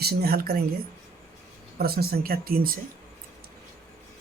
इसमें हल करेंगे प्रश्न संख्या 3 से।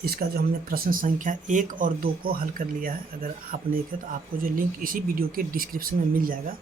इसका जो हमने प्रश्न संख्या 1 और 2 को हल कर लिया है। अगर आपने देखे तो आपको जो लिंक इसी वीडियो के डिस्क्रिप्शन में मिल जाएगा,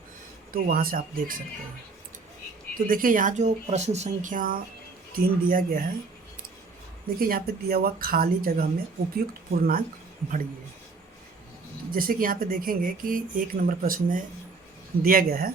तो वहाँ से आप देख सकते हैं। तो देखिए यहाँ जो प्रश्न संख्या 3 दिया गया है, देखिए यहाँ पे दिया हुआ खाली जगह में उपयुक्त पूर्णांक भरिए। जैसे कि यहाँ पे देखेंगे कि 1 नंबर प्रश्न में दिया गया है,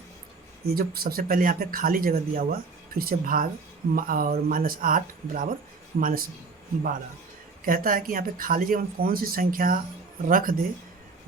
ये जो सबसे पहले यहाँ पे खाली जगह दिया हुआ, फिर से भाग और -8 बराबर -12। कहता है कि यहाँ पे खाली जगह में कौन सी संख्या रख दे,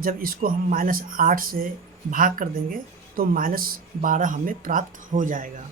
जब इसको हम -8 से भाग कर देंगे तो -12 हमें प्राप्त हो जाएगा।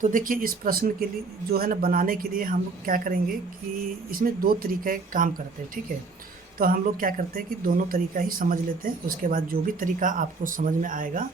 तो देखिए इस प्रश्न के लिए जो है ना, बनाने के लिए हम लोग क्या करेंगे कि इसमें 2 तरीके काम करते हैं, ठीक है। तो हम लोग क्या करते हैं कि दोनों तरीका ही समझ लेते हैं, उसके बाद जो भी तरीका आपको समझ में आएगा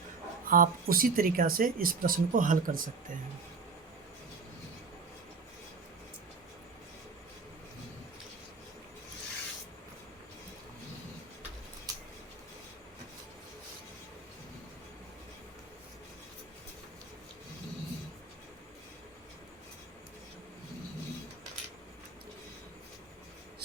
आप उसी तरीक़ा से इस प्रश्न को हल कर सकते हैं।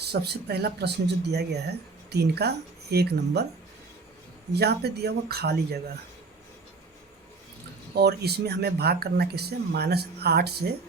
सबसे पहला प्रश्न जो दिया गया है 3 का 1 नंबर, यहाँ पे दिया हुआ खाली जगह और इसमें हमें भाग करना किससे, -8 से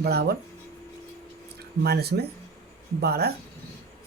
बराबर -12,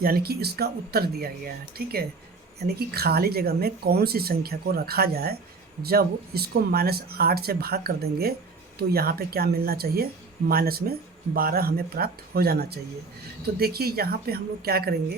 यानी कि इसका उत्तर दिया गया है, ठीक है। यानी कि खाली जगह में कौन सी संख्या को रखा जाए, जब इसको -8 से भाग कर देंगे तो यहाँ पे क्या मिलना चाहिए, -12 हमें प्राप्त हो जाना चाहिए। तो देखिए यहाँ पे हम लोग क्या करेंगे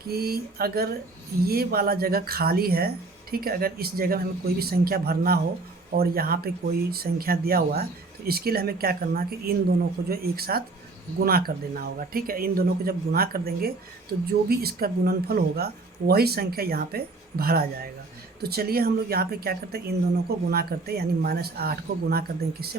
कि अगर ये वाला जगह खाली है, ठीक है, अगर इस जगह में हमें कोई भी संख्या भरना हो और यहाँ पे कोई संख्या दिया हुआ है, तो इसके लिए हमें क्या करना है कि इन दोनों को जो एक साथ गुना कर देना होगा, ठीक है। इन दोनों को जब गुना कर देंगे तो जो भी इसका गुणनफल होगा वही संख्या यहाँ पे भरा जाएगा। तो चलिए हम लोग यहाँ पे क्या करते हैं, इन दोनों को गुना करते हैं, यानी -8 को गुना कर देंगे किससे,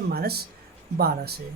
-12 से।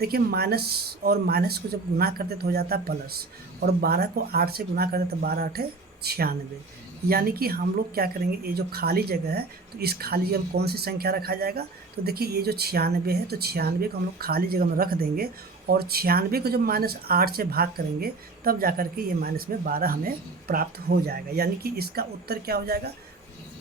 देखिए माइनस और माइनस को जब गुना करते तो हो जाता है प्लस, और 12 को 8 से गुना करते तो 12 8 96। यानी कि हम लोग क्या करेंगे, ये जो खाली जगह है तो इस खाली जगह में कौन सी संख्या रखा जाएगा, तो देखिए ये जो 96 है तो 96 को हम लोग खाली जगह में रख देंगे, और 96 को जब -8 से भाग करेंगे तब जा कर के ये -12 हमें प्राप्त हो जाएगा। यानी कि इसका उत्तर क्या हो जाएगा,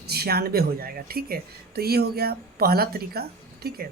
96 हो जाएगा, ठीक है। तो ये हो गया पहला तरीका, ठीक है।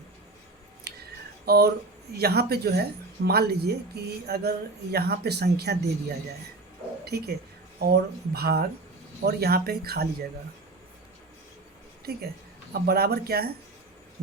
और यहाँ पे जो है मान लीजिए कि अगर यहाँ पे संख्या दे दिया जाए, ठीक है, और भाग और यहाँ पे खाली जगह, ठीक है। अब बराबर क्या है,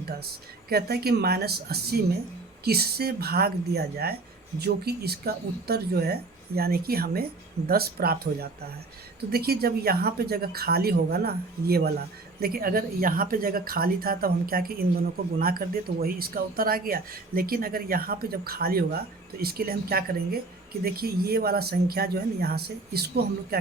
10। कहता है कि -80 में किससे भाग दिया जाए जो कि इसका उत्तर जो है यानी कि हमें 10 प्राप्त हो जाता है। तो देखिए जब यहाँ पे जगह खाली होगा ना, ये वाला, देखिए अगर यहाँ पे जगह खाली था तब हम क्या कि इन दोनों को गुना कर दिए तो वही इसका उत्तर आ गया। लेकिन अगर यहाँ पे जब खाली होगा तो इसके लिए हम क्या करेंगे कि देखिए ये वाला संख्या जो है ना, यहाँ से इसको हम लोग क्या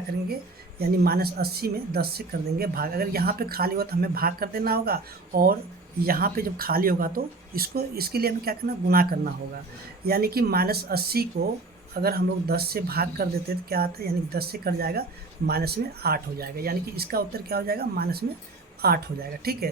करेंगे, यानी -80 में 10 से कर देंगे भाग। अगर यहाँ पे खाली होगा तो हमें भाग कर देना होगा, और यहाँ पे जब खाली होगा तो इसके लिए हमें क्या करना, गुना करना होगा। यानी कि -80 को अगर हम लोग 10 से भाग कर देते तो क्या आता है, यानी 10 से कट जाएगा, माइनस में 8 हो जाएगा। यानी कि इसका उत्तर क्या हो जाएगा, माइनस में 8 हो जाएगा, ठीक है।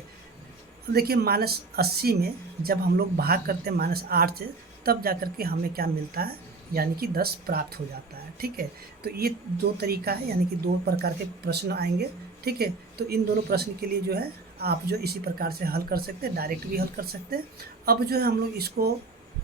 तो देखिए -80 में जब हम लोग भाग करते हैं -8 से, तब जा कर के हमें क्या मिलता है, यानी कि 10 प्राप्त हो जाता है, ठीक है। तो ये 2 तरीका है, यानी कि 2 प्रकार के प्रश्न आएंगे, ठीक है। तो इन दोनों प्रश्न के लिए जो है आप जो इसी प्रकार से हल कर सकते हैं, डायरेक्ट भी हल कर सकते हैं। अब जो है हम लोग इसको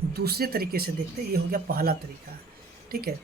दूसरे तरीके से देखते हैं। ये हो गया पहला तरीका, ठीक है।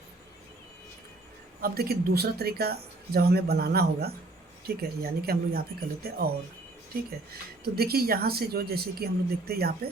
अब देखिए दूसरा तरीका जब हमें बनाना होगा, ठीक है, यानी कि हम लोग यहाँ पे कर लेते हैं और, ठीक है। तो देखिए यहाँ से जो, जैसे कि हम लोग देखते हैं यहाँ पे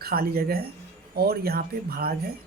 खाली जगह है और यहाँ पे भाग है,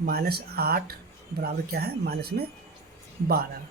-8 बराबर क्या है, -12।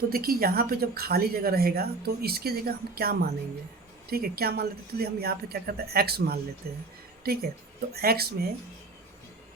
तो देखिए यहाँ पे जब खाली जगह रहेगा तो इसके जगह हम क्या मानेंगे, ठीक है, क्या मान लेते हैं, तो हम यहाँ पे क्या करते हैं, x मान लेते हैं, ठीक है। तो x में,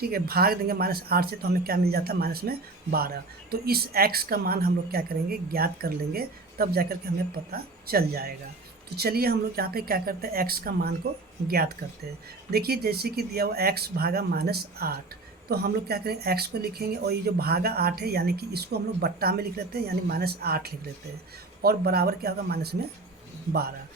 ठीक है, भाग देंगे -8 से तो हमें क्या मिल जाता है, -12। तो इस x का मान हम लोग क्या करेंगे, ज्ञात कर लेंगे, तब जाकर के हमें पता चल जाएगा। तो चलिए हम लोग यहाँ पे क्या करते हैं, x का मान को ज्ञात करते हैं। देखिए जैसे कि दिया हुआ x भागा -8, तो हम लोग क्या करेंगे, x को लिखेंगे और ये जो भागा 8 है यानी कि इसको हम लोग बट्टा में लिख लेते हैं, यानी -8 लिख लेते हैं, और बराबर क्या होगा, -12।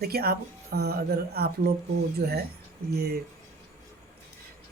देखिए आप अगर आप लोग को जो है ये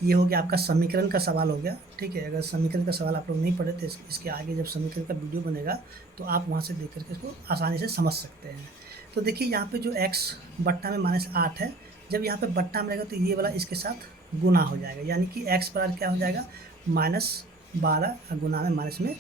ये हो गया आपका समीकरण का सवाल हो गया, ठीक है। अगर समीकरण का सवाल आप लोग नहीं पढ़े तो इसके आगे जब समीकरण का वीडियो बनेगा तो आप वहाँ से देख करके इसको आसानी से समझ सकते हैं। तो देखिए यहाँ पे जो x बट्टा में -8 है, जब यहाँ पे बट्टा में रहेगा तो ये वाला इसके साथ गुना हो जाएगा, यानी कि x बराबर क्या हो जाएगा -12 गुना में माइनस में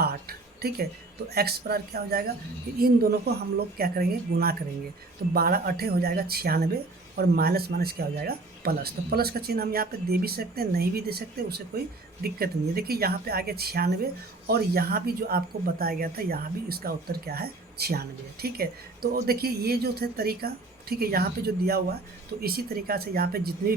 8, ठीक है। तो x बराबर क्या हो जाएगा कि इन दोनों को हम लोग क्या करेंगे, गुना करेंगे। तो 12 अठे हो जाएगा 96 और माइनस माइनस क्या हो जाएगा प्लस। तो प्लस का चिन्ह हम यहाँ पे दे भी सकते हैं, नहीं भी दे सकते, उससे कोई दिक्कत नहीं है। देखिए यहाँ पे आ गया 96 और यहाँ भी जो आपको बताया गया था यहाँ भी इसका उत्तर क्या है 96, ठीक है। तो देखिए ये जो थे तरीका, ठीक है, यहाँ पे जो दिया हुआ है तो इसी तरीक़ा से यहाँ पे जितने भी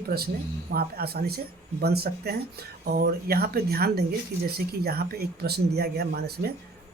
प्रश्न हैं वहाँ पे आसानी से बन सकते हैं। और यहाँ पे ध्यान देंगे कि जैसे कि यहाँ पे एक प्रश्न दिया गया माइनस में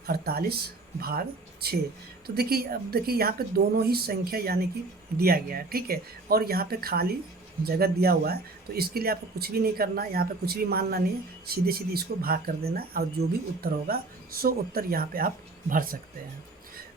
48/6। तो देखिए अब देखिए यहाँ पे दोनों ही संख्या यानी कि दिया गया है, ठीक है, और यहाँ पे खाली जगह दिया हुआ है। तो इसके लिए आपको कुछ भी नहीं करना है, यहाँ पे कुछ भी मानना नहीं है, सीधे सीधे इसको भाग कर देना है और जो भी उत्तर होगा सो उत्तर यहाँ पे आप भर सकते हैं।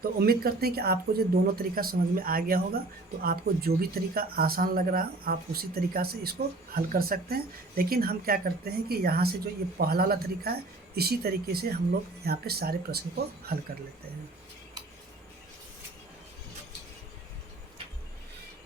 तो उम्मीद करते हैं कि आपको जो दोनों तरीका समझ में आ गया होगा। तो आपको जो भी तरीका आसान लग रहा है आप उसी तरीका से इसको हल कर सकते हैं। लेकिन हम क्या करते हैं कि यहाँ से जो ये पहला वाला तरीका है इसी तरीके से हम लोग यहाँ पे सारे प्रश्न को हल कर लेते हैं।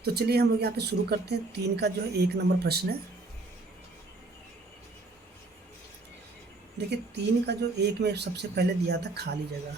तो चलिए हम लोग यहाँ पे शुरू करते हैं। 3 का जो है 1 नंबर प्रश्न है। देखिए 3 का जो 1 में सबसे पहले दिया था खाली जगह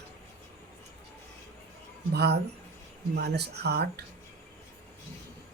भाग -8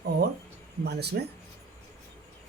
और माइनस में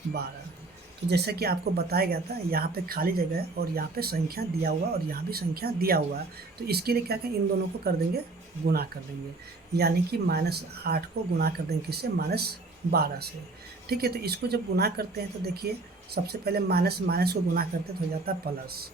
12। तो जैसा कि आपको बताया गया था यहाँ पे खाली जगह है और यहाँ पे संख्या दिया हुआ और यहाँ भी संख्या दिया हुआ है। तो इसके लिए क्या करें, इन दोनों को कर देंगे गुना कर देंगे, यानी कि -8 को गुना कर देंगे किससे, -12 से, ठीक है। तो इसको जब गुना करते हैं तो देखिए सबसे पहले माइनस माइनस को गुना करते तो हो जाता है प्लस।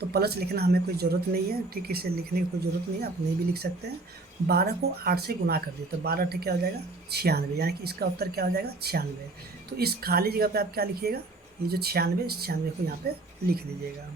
तो प्लस लिखना हमें कोई ज़रूरत नहीं है, ठीक है, इसे लिखने की कोई ज़रूरत नहीं है, आप नहीं भी लिख सकते हैं। 12 को 8 से गुना कर दिए तो 12 ठीक क्या हो जाएगा 96, यानी कि इसका उत्तर क्या हो जाएगा 96। तो इस खाली जगह पे आप क्या लिखिएगा, ये जो 96 इस 96 को यहाँ पे लिख दीजिएगा।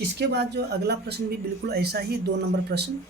इसके बाद जो अगला प्रश्न भी बिल्कुल ऐसा ही 2 नंबर प्रश्न।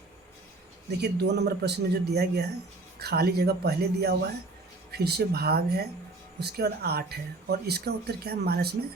देखिए 2 नंबर प्रश्न में जो दिया गया है खाली जगह पहले दिया हुआ है, फिर से भाग है, उसके बाद 8 है और इसका उत्तर क्या है माइनस में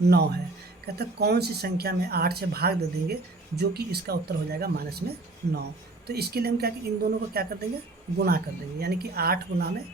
9 है। कहता है कौन सी संख्या में 8 से भाग दे देंगे जो कि इसका उत्तर हो जाएगा माइनस में 9। तो इसके लिए हम क्या इन दोनों को क्या कर देंगे, गुना कर देंगे, यानी कि 8 गुना में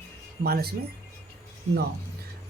माइनस में 9।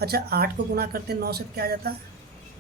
अच्छा 8 को गुना करते हैं 9 से क्या आ जाता है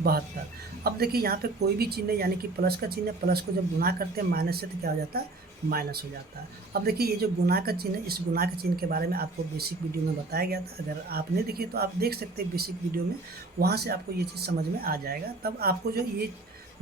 72। अब देखिए यहाँ पे कोई भी चिन्ह यानी कि प्लस का चिन्ह, प्लस को जब गुना करते हैं माइनस से तो क्या हो जाता है माइनस हो जाता है। अब देखिए ये जो गुना का चिन्ह है, इस गुना के चिन्ह के बारे में आपको बेसिक वीडियो में बताया गया था। अगर आपने देखे तो आप देख सकते हैं बेसिक वीडियो में, वहाँ से आपको ये चीज़ समझ में आ जाएगा, तब आपको जो ये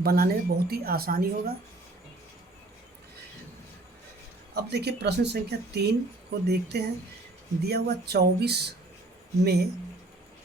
बनाने में बहुत ही आसानी होगा। अब देखिए प्रश्न संख्या 3 को देखते हैं। दिया हुआ 24 में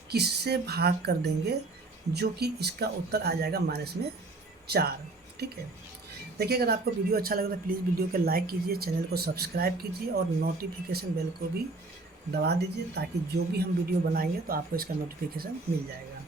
किससे भाग कर देंगे जो कि इसका उत्तर आ जाएगा माइनस में 4, ठीक है। देखिए अगर आपको वीडियो अच्छा लगे तो प्लीज़ वीडियो को लाइक कीजिए, चैनल को सब्सक्राइब कीजिए और नोटिफिकेशन बेल को भी दबा दीजिए ताकि जो भी हम वीडियो बनाएंगे तो आपको इसका नोटिफिकेशन मिल जाएगा।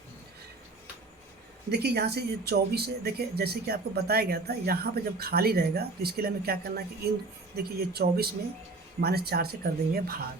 देखिए यहाँ से ये 24 है, देखिए जैसे कि आपको बताया गया था यहाँ पे जब खाली रहेगा तो इसके लिए हमें क्या करना है कि इन देखिए ये 24 में -4 से कर देंगे भाग।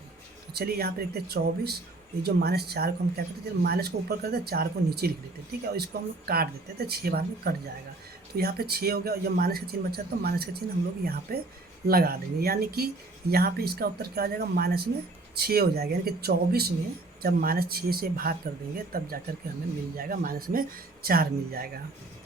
तो चलिए यहाँ पे लिखते हैं 24, ये जो -4 को हम क्या करते हैं माइनस को ऊपर करते हैं 4 को नीचे लिख देते हैं, ठीक है, और इसको हम लोग काट देते हैं तो 6 बार में कट जाएगा। तो यहाँ पे 6 हो गया और जब माइनस का चिन्ह बचा तो माइनस का चिन्ह हम लोग यहाँ पे लगा देंगे, यानी कि यहाँ पे इसका उत्तर क्या हो जाएगा माइनस में 6 हो जाएगा, यानी कि 24 में जब -6 से भाग कर देंगे तब जाकर के हमें मिल जाएगा माइनस में 4 मिल जाएगा,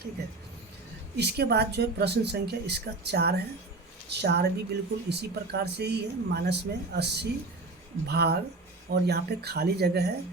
ठीक है। इसके बाद जो है प्रश्न संख्या इसका 4 है। 4 भी बिल्कुल इसी प्रकार से ही है, माइनस में 80 भाग और यहाँ पे खाली जगह है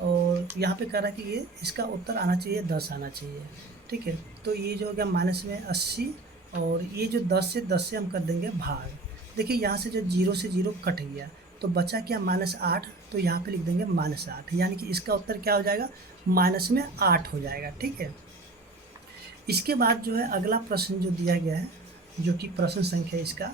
और यहाँ पे कह रहा है कि ये इसका उत्तर आना चाहिए 10 आना चाहिए, ठीक है। तो ये जो हो गया माइनस में 80 और ये जो 10 से हम कर देंगे भाग। देखिए यहाँ से जो 0 से 0 कट गया तो बचा क्या -8, तो यहाँ पे लिख देंगे -8, यानी कि इसका उत्तर क्या हो जाएगा माइनस में 8 हो जाएगा, ठीक है। इसके बाद जो है अगला प्रश्न जो दिया गया है जो कि प्रश्न संख्या इसका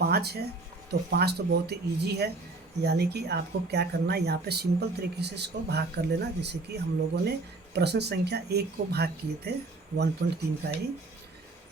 5 है। तो 5 तो बहुत ही ईजी है, यानी कि आपको क्या करना है यहाँ पे सिंपल तरीके से इसको भाग कर लेना, जैसे कि हम लोगों ने प्रश्न संख्या 1 को भाग किए थे 1.3 का ही,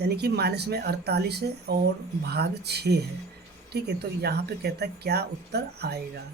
यानी कि माइनस में 48 है और भाग 6 है, ठीक है। तो यहाँ पे कहता है क्या उत्तर आएगा,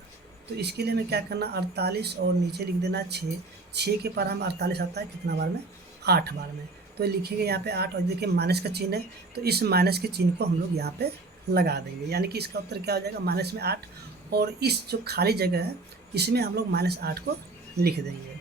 तो इसके लिए हमें क्या करना, 48 और नीचे लिख देना 6। 6 के पार हमें 48 आता है कितना बार में, 8 बार में। तो लिखेंगे यहाँ पे 8 और देखिए माइनस का चिन्ह है, तो इस माइनस के चिन्ह को हम लोग यहाँ पे लगा देंगे, यानी कि इसका उत्तर क्या हो जाएगा, माइनस में 8। और इस जो खाली जगह है इसमें हम लोग -8 को लिख देंगे।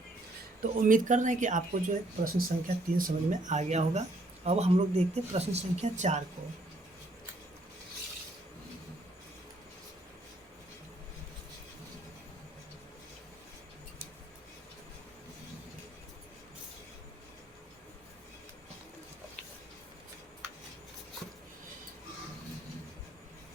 तो उम्मीद कर रहे हैं कि आपको जो है प्रश्न संख्या 3 समझ में आ गया होगा। अब हम लोग देखते हैं प्रश्न संख्या 4 को।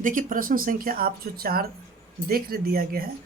देखिए प्रश्न संख्या आप जो 4 देख दिया गया है,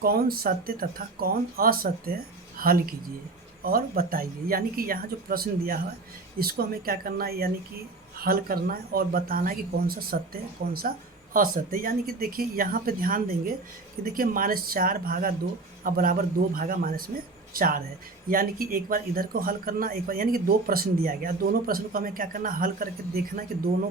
कौन सत्य तथा कौन असत्य है, हल कीजिए और बताइए। यानी कि यहाँ जो प्रश्न दिया है इसको हमें क्या करना है, यानी कि हल करना है और बताना है कि कौन सा सत्य है कौन सा असत्य है। यानी कि देखिए यहाँ पे ध्यान देंगे कि देखिए -4 भागा 2 अब बराबर 2 भागा -4 है। यानी कि एक बार इधर को हल करना, एक बार, यानी कि 2 प्रश्न दिया गया, दोनों प्रश्न को हमें क्या करना, हल करके देखना कि दोनों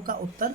का उत्तर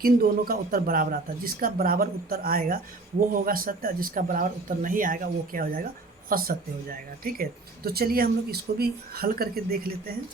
किन दोनों का उत्तर बराबर आता है। जिसका बराबर उत्तर आएगा वो होगा सत्य, और जिसका बराबर उत्तर नहीं आएगा वो क्या हो जाएगा, असत्य हो जाएगा। ठीक है, तो चलिए हम लोग इसको भी हल करके देख लेते हैं।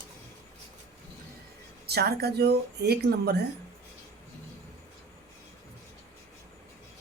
4 का जो 1 नंबर है,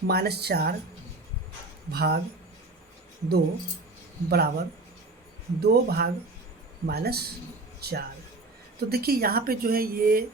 -4 भाग 2 बराबर 2 भाग -4। तो देखिए यहाँ पे जो है ये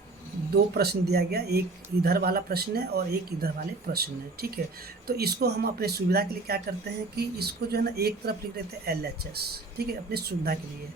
2 प्रश्न दिया गया, एक इधर वाला प्रश्न है और एक इधर वाले प्रश्न है। ठीक है, तो इसको हम अपने सुविधा के लिए क्या करते हैं कि इसको जो है ना एक तरफ लिख देते हैं LHS। ठीक है, अपनी सुविधा के लिए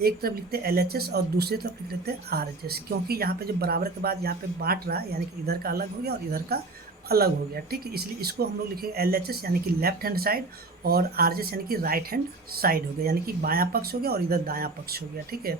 एक तरफ लिखते हैं LHS और दूसरी तरफ लिख देते हैं RHS, क्योंकि यहाँ पे जो बराबर के बाद यहाँ पे बांट रहा है, यानी कि इधर का अलग हो गया और इधर का अलग हो गया। ठीक है, इसलिए इसको हम लोग लिखेंगे LHS यानी कि लेफ्ट हैंड साइड, और RHS यानी कि राइट हैंड साइड हो गया, यानी कि बायां पक्ष हो गया और इधर दायां पक्ष हो गया। ठीक है,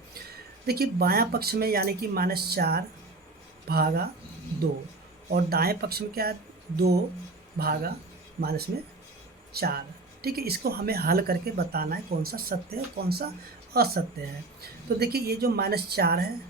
देखिए बायां पक्ष में यानी कि -4 भागा 2 और दाएं पक्ष में क्या है, 2 भागा -4। ठीक है, इसको हमें हल करके बताना है कौन सा सत्य है कौन सा असत्य है। तो देखिए ये जो -4 है,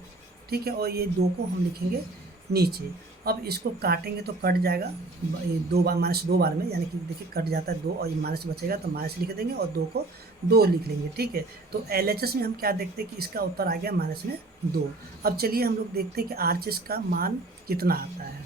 ठीक है, और ये 2 को हम लिखेंगे नीचे। अब इसको काटेंगे तो कट जाएगा, ये 2 बार -2 बार में, यानी कि देखिए कट जाता है 2 और ये माइनस बचेगा तो माइनस लिख देंगे और 2 को 2 लिख लेंगे। ठीक है, तो LHS में हम क्या देखते हैं कि इसका उत्तर आ गया -2। अब चलिए हम लोग देखते हैं कि RHS का मान कितना आता है।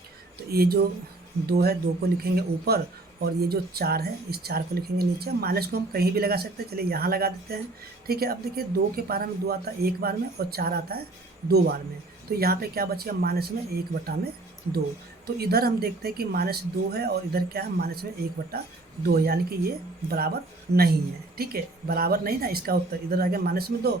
तो ये जो 2 है, 2 को लिखेंगे ऊपर, और ये जो 4 है इस 4 को लिखेंगे नीचे। माइनस को हम कहीं भी लगा सकते हैं, चलिए यहाँ लगा देते हैं। ठीक है, अब देखिए 2 के पारा में 2 आता है 1 बार में और 4 आता है 2 बार में, तो यहाँ पे क्या बचेगा, माइनस में 1/2। तो इधर हम देखते हैं कि -2 है और इधर क्या है, माइनस में 1/2, यानी कि ये बराबर नहीं है। ठीक है, बराबर नहीं ना, इसका उत्तर इधर आ गया -2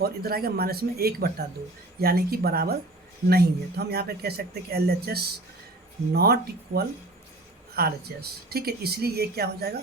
और इधर आ गया -1/2, यानी कि बराबर नहीं है। तो हम यहाँ पे कह सकते हैं कि LHS नॉट इक्वल RHS। ठीक है, इसलिए ये क्या हो जाएगा,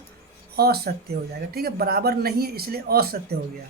असत्य हो जाएगा। ठीक है, बराबर नहीं है इसलिए असत्य हो गया।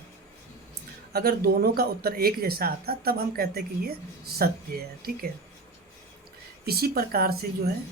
अगर दोनों का उत्तर एक जैसा आता तब हम कहते हैं कि ये सत्य है। ठीक है, इसी प्रकार से जो है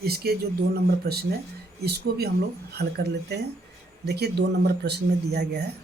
इसके जो 2 नंबर प्रश्न है इसको भी हम लोग हल कर लेते हैं। देखिए 2 नंबर प्रश्न में दिया गया है,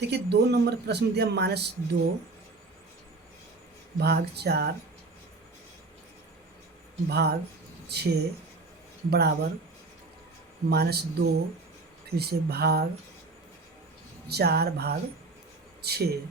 देखिए 2 नंबर प्रश्न में दिया -2 भाग 4 भाग 6 बराबर -2 फिर से भाग 4 भाग 6।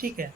ठीक है,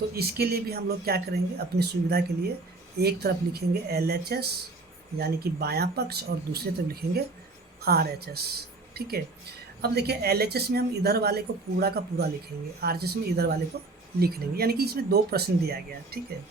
तो इसके लिए भी हम लोग क्या करेंगे, अपनी सुविधा के लिए एक तरफ लिखेंगे LHS यानी कि बायां पक्ष और दूसरी तरफ लिखेंगे RHS। ठीक है, अब देखिए LHS में हम इधर वाले को पूरा का पूरा लिखेंगे, RHS में इधर वाले को लिख लेंगे, यानी कि इसमें 2 प्रश्न दिया गया। ठीक है,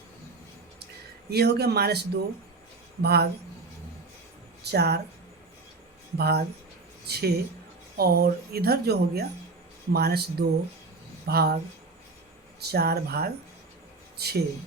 ये हो गया -2 भाग 4 भाग 6 और इधर जो हो गया -2 भाग 4 भाग 6।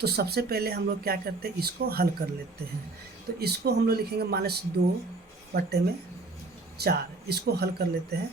तो सबसे पहले हम लोग क्या करते हैं, इसको हल कर लेते हैं। तो इसको हम लोग लिखेंगे -2/4, इसको हल कर लेते हैं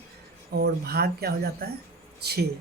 और भाग क्या हो जाता है 6।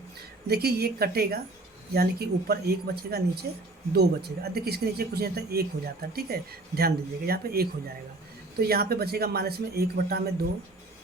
देखिए ये कटेगा, यानी कि ऊपर 1 बचेगा नीचे 2 बचेगा। अब देखिए इसके नीचे कुछ नहीं था, 1 हो जाता है। ठीक है, ध्यान दीजिएगा यहाँ पे 1 हो जाएगा, तो यहाँ पे बचेगा माइनस में 1/2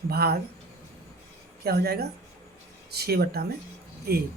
भाग क्या हो जाएगा 6/1।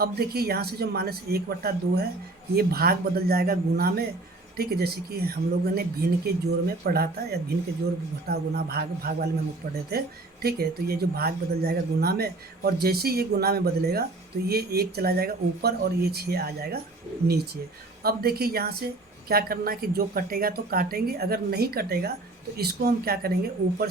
अब देखिए यहाँ से जो -1/2 है ये भाग बदल जाएगा गुना में, ठीक है, जैसे कि हम लोगों ने भिन्न के जोड़ में पढ़ा था, या भिन्न के जोड़ घटा गुना भाग, भाग वाले में हम लोग पढ़े थे। ठीक है, तो ये जो भाग बदल जाएगा गुना में, और जैसे ये गुना में बदलेगा तो ये 1 चला जाएगा ऊपर और ये 6 आ जाएगा नीचे। अब देखिए यहाँ से क्या करना है कि जो कटेगा तो काटेंगे, अगर नहीं कटेगा तो इसको हम क्या करेंगे, ऊपर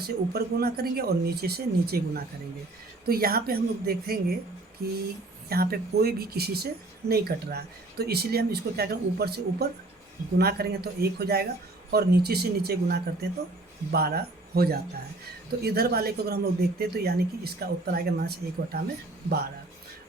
से ऊपर गुना करेंगे और नीचे से नीचे गुना करेंगे। तो यहाँ पे हम लोग देखेंगे कि यहाँ पे कोई भी किसी से नहीं कट रहा है, तो इसलिए हम इसको क्या करें, ऊपर से ऊपर गुना करेंगे तो 1 हो जाएगा, और नीचे से नीचे गुना करते हैं तो 12 हो जाता है। तो इधर वाले को अगर हम लोग देखते हैं तो यानी कि इसका उत्तर आएगा -1/12।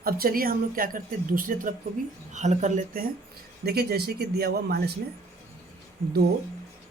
अब चलिए हम लोग क्या करते हैं, दूसरे तरफ को भी हल कर लेते हैं। देखिए जैसे कि दिया हुआ माइनस में 2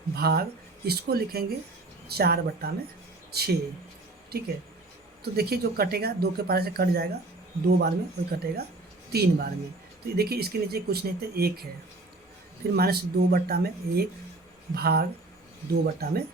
भाग, इसको लिखेंगे 4/6। ठीक है, तो देखिए जो कटेगा 2 के पारे से कट जाएगा 2 बार में, और कटेगा 3 बार में। तो देखिए इसके नीचे कुछ नहीं थे, 1 है, फिर -2/1 भाग 2/3।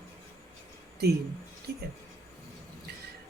ठीक है,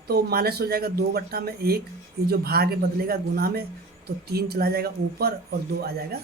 तो माइनस हो जाएगा 2/1, ये जो भाग है बदलेगा गुना में, तो 3 चला जाएगा ऊपर और 2 आ जाएगा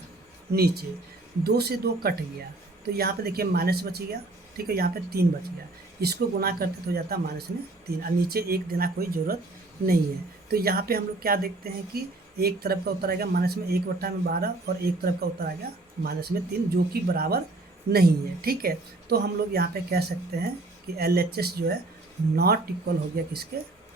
नीचे। 2 से 2 कट गया, तो यहाँ पे देखिए माइनस बच गया। ठीक है, यहाँ पे 3 बच गया, इसको गुना करते तो हो जाता -3, और नीचे 1 देना कोई ज़रूरत नहीं है। तो यहाँ पे हम लोग क्या देखते हैं कि एक तरफ का उत्तर आएगा -1/12 और एक तरफ का उत्तर आएगा -3, जो कि बराबर नहीं है। ठीक है, तो हम लोग यहाँ पे कह सकते हैं कि LHS जो है नॉट इक्वल हो गया किसके,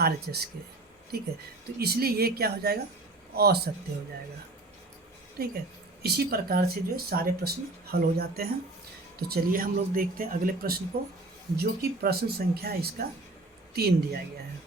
RHS के। ठीक है, तो इसलिए ये क्या हो जाएगा, असत्य हो जाएगा। ठीक है, इसी प्रकार से जो है सारे प्रश्न हल हो जाते हैं। तो चलिए हम लोग देखते हैं अगले प्रश्न को, जो कि प्रश्न संख्या इसका 3 दिया गया है।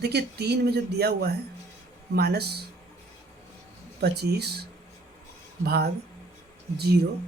देखिए 3 में जो दिया हुआ है -25 भाग 0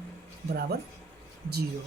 बराबर 0,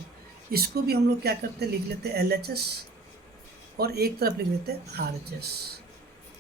इसको भी हम लोग क्या करते हैं, लिख लेते हैं LHS, और एक तरफ लिख लेते हैं RHS।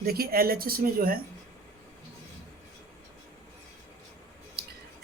देखिए LHS में जो है,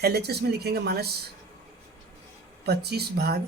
LHS में लिखेंगे -25 भाग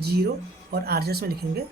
0 और RHS में लिखेंगे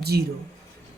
0।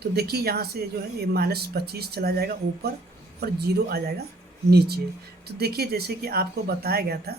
तो देखिए यहाँ से जो है ये -25 चला जाएगा ऊपर और 0 आ जाएगा नीचे। तो देखिए जैसे कि आपको बताया गया था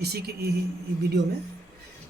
इसी के वीडियो में,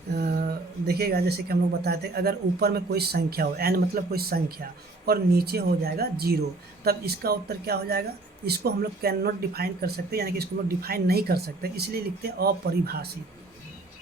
देखिएगा जैसे कि हम लोग बताए थे, अगर ऊपर में कोई संख्या हो, n मतलब कोई संख्या, और नीचे हो जाएगा 0, तब इसका उत्तर क्या हो जाएगा, इसको हम लोग कैन नॉट डिफाइन कर सकते, यानी कि इसको हम लोग डिफाइन नहीं कर सकते, इसलिए लिखते हैं अपरिभाषित।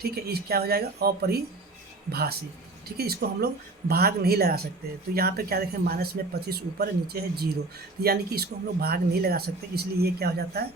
ठीक है, इस क्या हो जाएगा, अपरिभाषित। ठीक है, इसको हम लोग भाग नहीं लगा सकते। तो यहाँ पे क्या देखें, माइनस में 25 ऊपर है, नीचे है 0, तो यानी कि इसको हम लोग भाग नहीं लगा सकते, इसलिए ये क्या हो जाता है,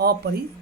अपरिभाषित।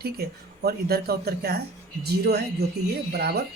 ठीक है, और इधर का उत्तर क्या है, 0 है, जो कि ये बराबर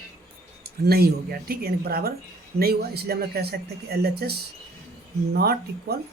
नहीं हो गया। ठीक है, यानी बराबर नहीं हुआ, इसलिए हम लोग कह सकते हैं कि LHS नॉट इक्वल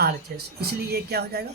RHS, इसलिए ये क्या हो जाएगा,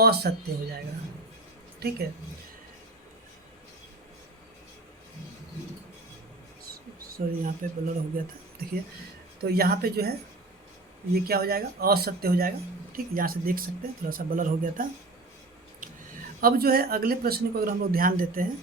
असत्य हो जाएगा। ठीक है, सॉरी यहाँ पे ब्लर हो गया था, देखिए, तो यहाँ पे जो है ये क्या हो जाएगा, असत्य हो जाएगा। ठीक, यहाँ से देख सकते हैं थोड़ा सा ब्लर हो गया था। अब जो है अगले प्रश्न को अगर हम लोग ध्यान देते हैं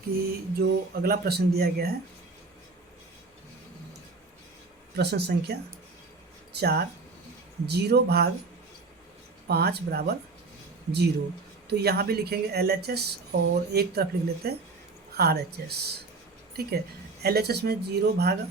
कि जो अगला प्रश्न दिया गया है, प्रश्न संख्या 4, 0 भाग 5 बराबर 0, तो यहाँ भी लिखेंगे LHS और एक तरफ लिख लेते हैं RHS। ठीक है, LHS में 0 भाग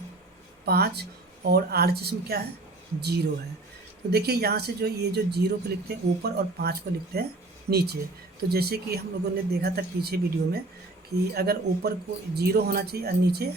5 और RHS में क्या है, 0 है। तो देखिए यहाँ से जो ये जो 0 को लिखते हैं ऊपर और 5 को लिखते हैं नीचे। तो जैसे कि हम लोगों ने देखा था पीछे वीडियो में कि अगर ऊपर को 0 होना चाहिए और नीचे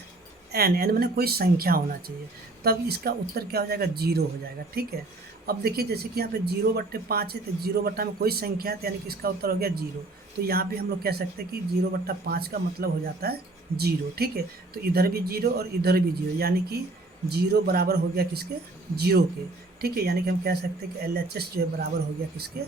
n मैंने कोई संख्या होना चाहिए, तब इसका उत्तर क्या हो जाएगा, 0 हो जाएगा। ठीक है, अब देखिए जैसे कि यहाँ पे 0/5 है, तो 0 में कोई संख्या है, तो यानी कि इसका उत्तर हो गया 0। तो यहाँ पे हम लोग कह सकते हैं कि 0/5 का मतलब हो जाता है 0। ठीक है, तो इधर भी 0 और इधर भी 0, यानी कि 0 बराबर हो गया किसके, 0 के। ठीक है, यानी कि हम कह सकते हैं कि LHS जो है बराबर हो गया किसके,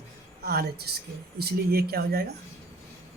RHS के, इसलिए ये क्या हो जाएगा,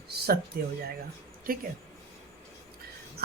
सत्य हो जाएगा। ठीक है,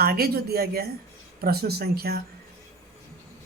आगे जो दिया गया है प्रश्न संख्या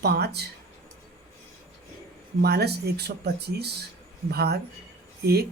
5, -125 भाग 1,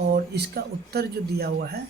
और इसका उत्तर जो दिया हुआ है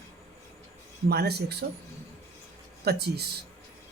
-125।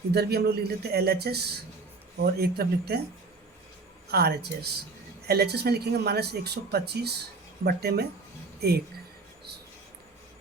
इधर भी हम लोग लिख लेते हैं LHS और एक तरफ लिखते हैं RHS। LHS में लिखेंगे -125/1,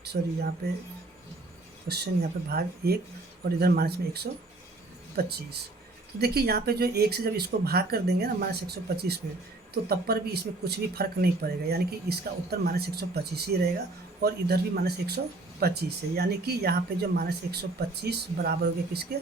सॉरी यहाँ पे क्वेश्चन यहाँ पे भाग 1 और इधर माइनस में 125। तो देखिए यहाँ पे जो 1 से जब इसको भाग कर देंगे ना माइनस 125 में, तो तब पर भी इसमें कुछ भी फर्क नहीं पड़ेगा, यानी कि इसका उत्तर माइनस 125 ही रहेगा और इधर भी माइनस 125 है, यानी कि यहाँ पे जो माइनस 125 बराबर हो गया किसके,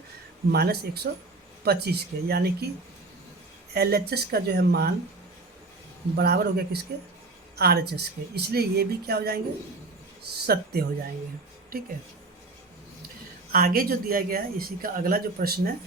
माइनस 125 के, यानी कि LHS का जो है मान बराबर हो गया किसके, RHS के, इसलिए ये भी क्या हो जाएंगे, सत्य हो जाएंगे। ठीक है, आगे जो दिया गया है इसी का अगला जो प्रश्न है,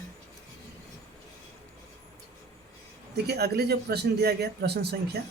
देखिए अगले जो प्रश्न दिया गया प्रश्न संख्या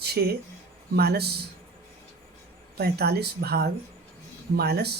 6 माइनस 45 भाग माइनस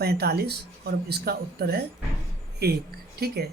45 और इसका उत्तर है 1। ठीक है,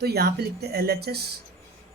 तो यहाँ पे लिखते हैं LHS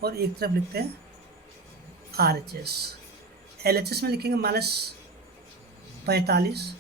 और एक तरफ लिखते हैं RHS। LHS में लिखेंगे माइनस 45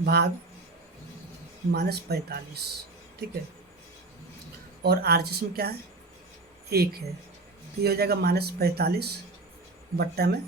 भाग माइनस 45। ठीक है, और RHS में क्या है, 1 है, तो ये हो जाएगा माइनस 45 बट्टा में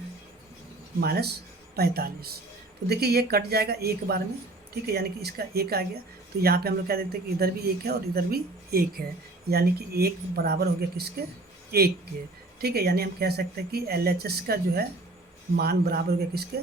माइनस 45। तो देखिए ये कट जाएगा एक बार में। ठीक है, यानी कि इसका 1 आ गया, तो यहाँ पे हम लोग क्या देखते हैं कि इधर भी 1 है और इधर भी 1 है, यानी कि 1 बराबर हो गया किसके, 1 के। ठीक है, यानी हम कह सकते हैं कि LHS का जो है मान बराबर हो गया किसके,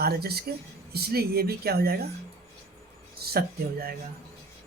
RHS के, इसलिए ये भी क्या हो जाएगा, सत्य हो जाएगा।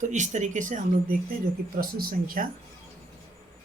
तो इस तरीके से हम लोग देखते हैं, जो कि प्रश्न संख्या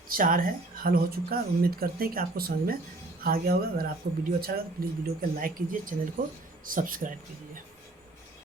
4 है, हल हो चुका। उम्मीद करते हैं कि आपको समझ में आ गया होगा। अगर आपको वीडियो अच्छा लगा तो प्लीज़ वीडियो को लाइक कीजिए, चैनल को सब्सक्राइब कीजिए।